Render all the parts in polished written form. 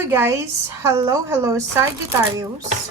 Hello guys! Hello Sagittarius!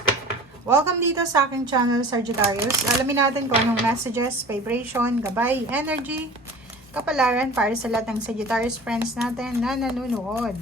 Welcome dito sa aking channel Sagittarius. Alamin natin kung anong messages, vibration, gabay, energy, kapalaran para sa lahat ng Sagittarius friends natin na nanonood.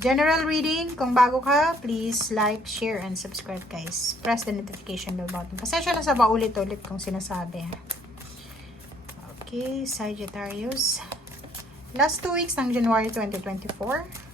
General reading, kung bago ka, please like, share, and subscribe guys. Press the notification bell button. Pasensya na sa paulit-ulit kong sinasabi. Okay, Sagittarius. Last 2 weeks ng January 2024.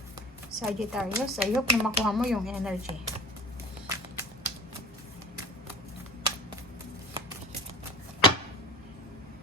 Sagittarius, I hope na makuha mo yung energy.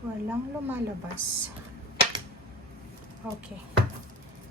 Walang lumalabas. Okay.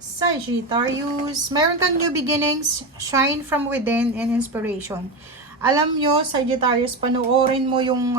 Sagittarius, mayroon kang new beginnings, shine from within, and inspiration. Alam nyo, Sagittarius, panoorin mo yung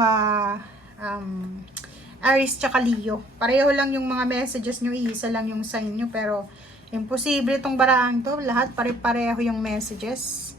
Aries tsaka Leo. Pareho lang yung mga messages nyo, isa lang yung sign nyo, pero imposible itong barahang to. Lahat pare-pareho yung messages.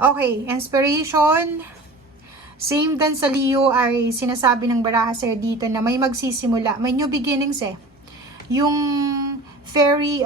Okay, inspiration. Same din sa Leo ay sinasabi ng baraha sa'yo dito na may magsisimula. May new beginnings eh. Yung fairy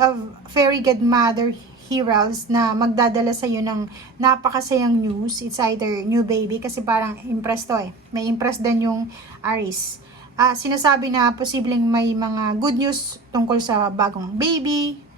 godmother heralds na magdadala sa'yo ng napakasayang news. It's either new baby kasi parang impressed to eh. May impressed din yung Aries. Sinasabi na posibleng may mga good news tungkol sa bagong baby,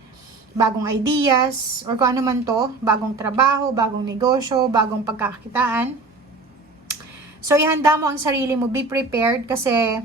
bagong ideas, or kung ano man to, bagong trabaho, bagong negosyo, bagong pagkakakitaan. So, ihanda mo ang sarili mo, be prepared kasi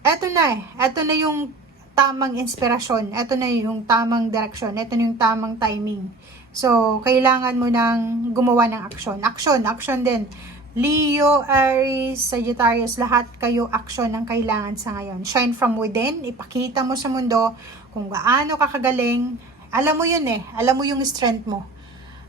eto na yung tamang inspirasyon, eto na yung tamang direksyon, eto na yung tamang timing. So, kailangan mo nang gumawa ng action. Action din. Leo, Aries, Sagittarius, lahat kayo action ang kailangan sa ngayon. Shine from within, ipakita mo sa mundo kung gaano kakagaling. Alam mo yun eh, alam mo yung strength mo.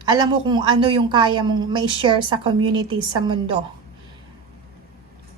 Alam mo kung ano yung kaya mong may share sa community, sa mundo.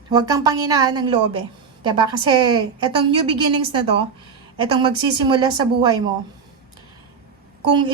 Huwag kang panghinaan ng loob eh. Diba? Kasi etong new beginnings na to, etong magsisimula sa buhay mo, kung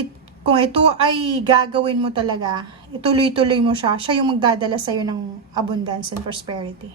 ito ay gagawin mo talaga, ituloy-tuloy mo siya yung magdadala sa'yo ng abundance and prosperity.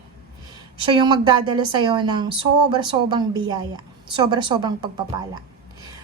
Siya yung magdadala sa'yo ng sobra-sobrang biyaya, sobra-sobrang pagpapala.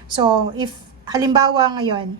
So, if halimbawa ngayon,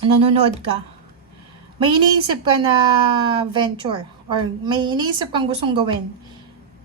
nanonood ka, may iniisip ka na venture, or may iniisip kang gustong gawin,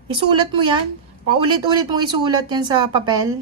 isulat mo yan, paulit-ulit mo isulat yan sa papel,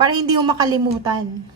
para hindi mo makalimutan.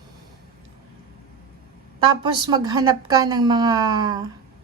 Tapos maghanap ka ng mga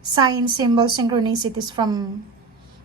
signs, symbols, synchronicities from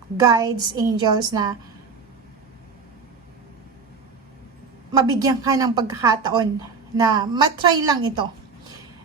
guides, angels na mabigyan ka ng pagkakataon na matry lang ito.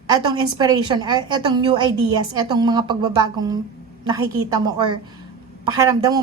Etong inspiration, etong new ideas, etong mga pagbabagong nakikita mo or pakiramdam mo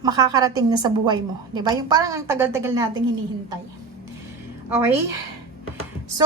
makakarating na sa buhay mo. Diba? Yung parang ang tagal-tagal nating hinihintay. Okay? So,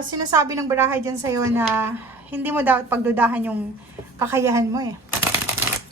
sinasabi ng barahay dyan sa'yo na hindi mo dapat pagdudahan yung kakayahan mo eh.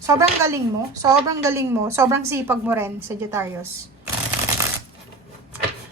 Sobrang galing mo, sobrang sipag mo rin, Sagittarius.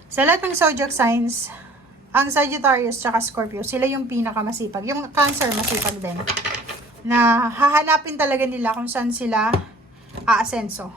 Sa lahat ng zodiac signs, ang Sagittarius tsaka Scorpio, sila yung pinakamasipag. Yung Cancer, masipag din. Na hahanapin talaga nila kung saan sila aasenso.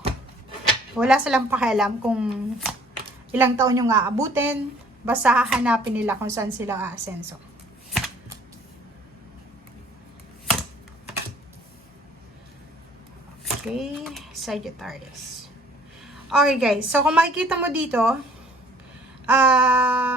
Wala silang pakialam kung ilang taon yung aabutin. Basta hahanapin nila kung saan sila aasenso. Okay, Sagittarius. Okay guys, so kung makikita mo dito,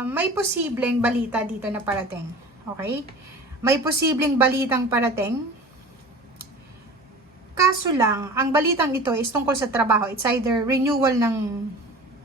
may posibleng balita dito na parating. Okay? May posibleng balitang parating. Kaso lang, ang balitang ito is tungkol sa trabaho. It's either renewal ng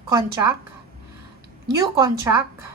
contract, new contract,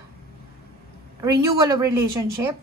renewal of relationship,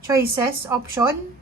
choices, option.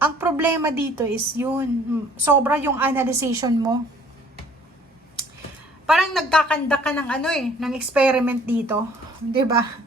Ang problema dito is yun, sobra yung analyzation mo. Parang nagkakanda ka ng ng experiment dito, 'di ba?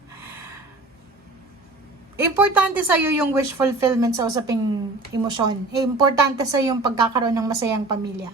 Importante sa iyo yung wish fulfillment sa usaping emosyon. Importante sa yung pagkakaroon ng masayang pamilya.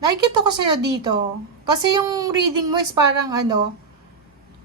Nakikita ko sa iyo dito, kasi yung reading mo is parang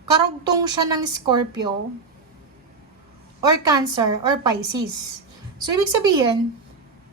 karugtong siya ng Scorpio or Cancer or Pisces. So ibig sabihin,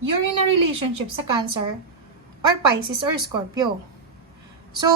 you're in a relationship sa Cancer or Pisces or Scorpio. So,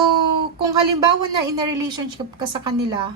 kung halimbawa na in a relationship ka sa kanila,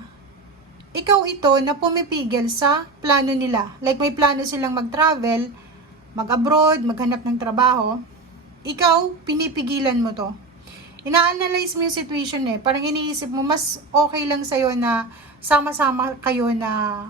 ikaw ito na pumipigil sa plano nila. Like may plano silang mag-travel, mag-abroad, maghanap ng trabaho. Ikaw, pinipigilan mo to. Ina-analyze mo yung situation eh. Parang iniisip mo, mas okay lang sa'yo na sama-sama kayo na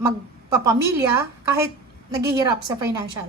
magpapamilya kahit naghihirap sa financial.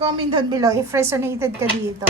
Comment down below if resonated ka dito.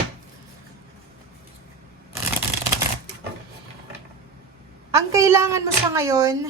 Ang kailangan mo sa ngayon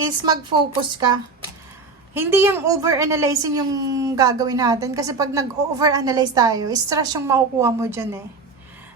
is mag-focus ka. Hindi yung over-analyzing yung gagawin natin. Kasi pag nag-over-analyze tayo, stress yung makukuha mo dyan eh.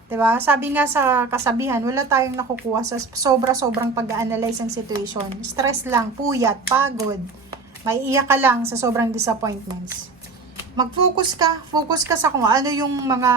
'Di ba? Sabi nga sa kasabihan, wala tayong nakukuha sa sobra-sobrang pag-analyze ng situation. Stress lang, puyat, pagod. Maiiyak ka lang sa sobrang disappointments. Mag-focus ka. Focus ka sa kung ano yung mga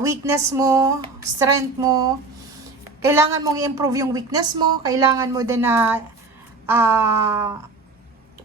weakness mo, strength mo. Kailangan mong i-improve yung weakness mo. Kailangan mo din na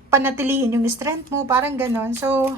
panatilihin yung strength mo. Parang ganon. So,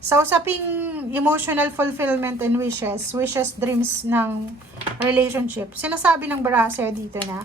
sa usaping emotional fulfillment and wishes, dreams ng relationship, sinasabi ng Baraseo dito na,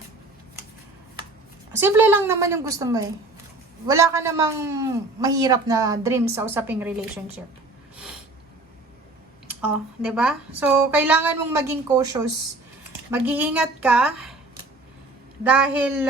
simple lang naman yung gusto mo eh. Wala ka namang mahirap na dreams sa usaping relationship. Oh, 'di ba? So, kailangan mong maging cautious. Mag-iingat ka dahil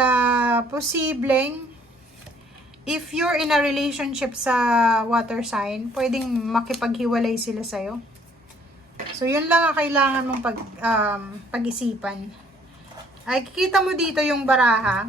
posibleng if you're in a relationship sa water sign, pwedeng makipaghiwalay sila sa'yo. So, yun lang ang kailangan mong pag-isipan. Ay, kikita mo dito yung baraha.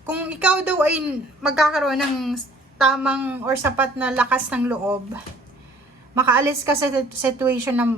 Kung ikaw daw ay magkakaroon ng tamang or sapat na lakas ng loob, makaalis ka sa situation ng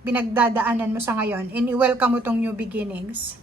pinagdadaanan mo sa ngayon, and i-welcome mo tong new beginnings,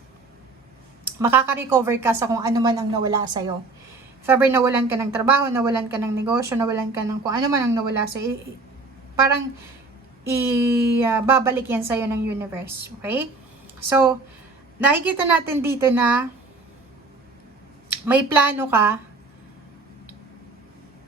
makaka-recover ka sa kung ano man ang nawala sa'yo. If ever nawalan ka ng trabaho, nawalan ka ng negosyo, nawalan ka ng kung ano man ang nawala sa'yo, parang babalik yan sa'yo ng universe. Okay? So, nakikita natin dito na may plano ka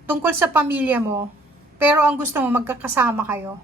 tungkol sa pamilya mo, pero ang gusto mo magkakasama kayo.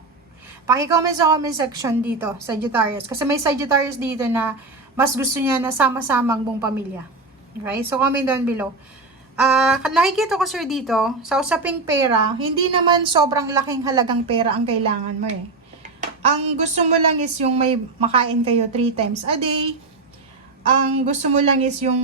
Paki-comment sa comment section dito, Sagittarius. Kasi may Sagittarius dito na mas gusto niya na sama-sama ang buong pamilya. Okay? So, comment down below. Nakikita ko sir dito, sa usaping pera, hindi naman sobrang laking halagang pera ang kailangan mo eh. Ang gusto mo lang is yung may makain kayo 3 times a day. Ang gusto mo lang is yung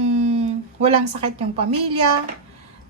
walang sakit yung pamilya.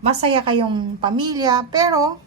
Masaya kayong pamilya. Pero,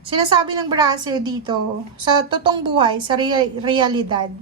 sinasabi ng Baraseo dito, sa totoong buhay, sa realidad,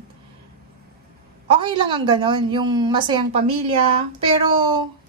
okay lang ang ganon, yung masayang pamilya. Pero,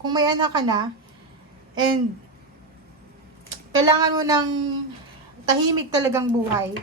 kung may anak ka na, and kailangan mo ng tahimik talagang buhay,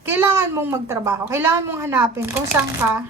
kailangan mong magtrabaho. Kailangan mong hanapin kung saan ka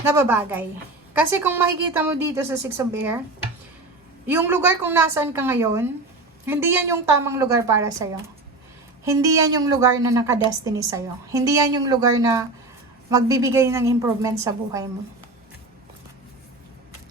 nababagay. Kasi kung makikita mo dito sa 6 of Air, yung lugar kung nasaan ka ngayon, hindi yan yung tamang lugar para sa'yo. Hindi yan yung lugar na naka-destiny sa'yo. Hindi yan yung lugar na magbibigay ng improvement sa buhay mo.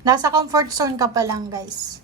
Nasa comfort zone ka pa lang, guys.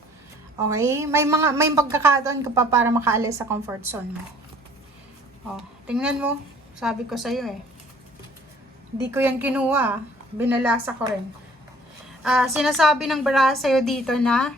Okay? May pagkakataon ka pa para makaalis sa comfort zone mo. Oh, tingnan mo. Sabi ko sa'yo eh. Hindi ko yan kinuha. Binalasa ko rin. Sinasabi ng Baraseo dito na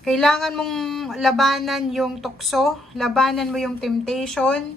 kailangan mong labanan yung tukso, labanan mo yung temptation,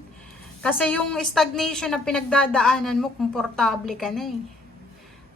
kasi yung stagnation na pinagdadaanan mo, komportable ka na eh.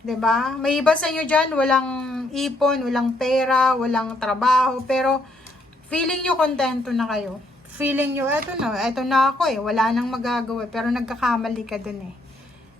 'Di ba? May iba sa inyo dyan, walang ipon, walang pera, walang trabaho, pero feeling nyo kontento na kayo. Feeling nyo, eto na ako eh, wala nang magagawa, pero nagkakamali ka dun eh.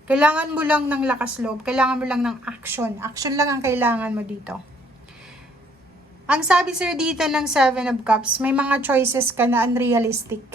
Kailangan mo lang ng lakas loob, kailangan mo lang ng action. Action lang ang kailangan mo dito. Ang sabi sir dito ng 7 of Cups, may mga choices ka na unrealistic.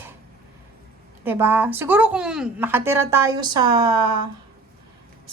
'Di ba? Siguro kung nakatira tayo sa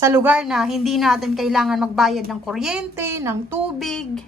lugar na hindi natin kailangan magbayad ng kuryente, ng tubig,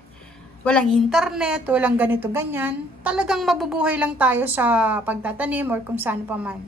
walang internet, walang ganito ganyan, talagang mabubuhay lang tayo sa pagtatanim or kung saan pa man.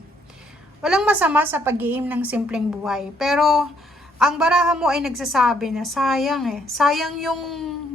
Walang masama sa pag-i-aim ng simpleng buhay, pero ang baraha mo ay nagsasabi na sayang eh. Sayang yung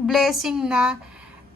blessing na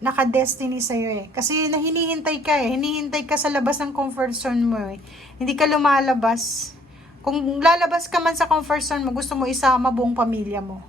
naka-destiny sa'yo eh. Kasi hinihintay ka eh. Hinihintay ka sa labas ng comfort zone mo eh. Hindi ka lumalabas. Kung lalabas ka man sa comfort zone mo, gusto mo isama buong pamilya mo.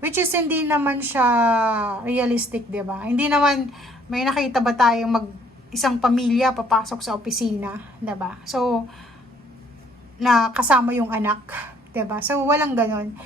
Which is hindi naman siya realistic, 'di ba? Hindi naman may nakita ba tayong isang pamilya papasok sa opisina, 'di ba? So na kasama yung anak, 'di ba? So walang ganon.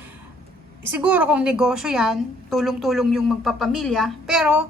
Siguro kung negosyo 'yan, tulong-tulong yung magpapamilya, pero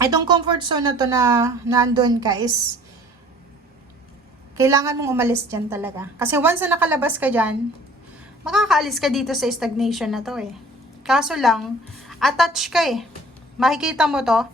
itong comfort zone na to na nandun ka is kailangan mong umalis dyan talaga. Kasi once na nakalabas ka dyan, makakaalis ka dito sa stagnation na to eh. Kaso lang, attach ka eh. Makikita mo to,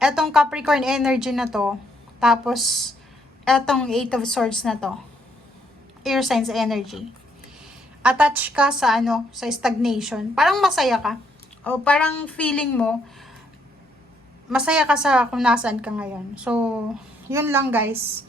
etong Capricorn energy na to, tapos etong 8 of Swords na to, air signs energy. Attach ka sa sa stagnation. Parang masaya ka. O parang feeling mo, masaya ka sa kung nasaan ka ngayon. So, yun lang guys.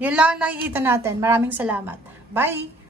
Yun lang ang nakikita natin. Maraming salamat. Bye!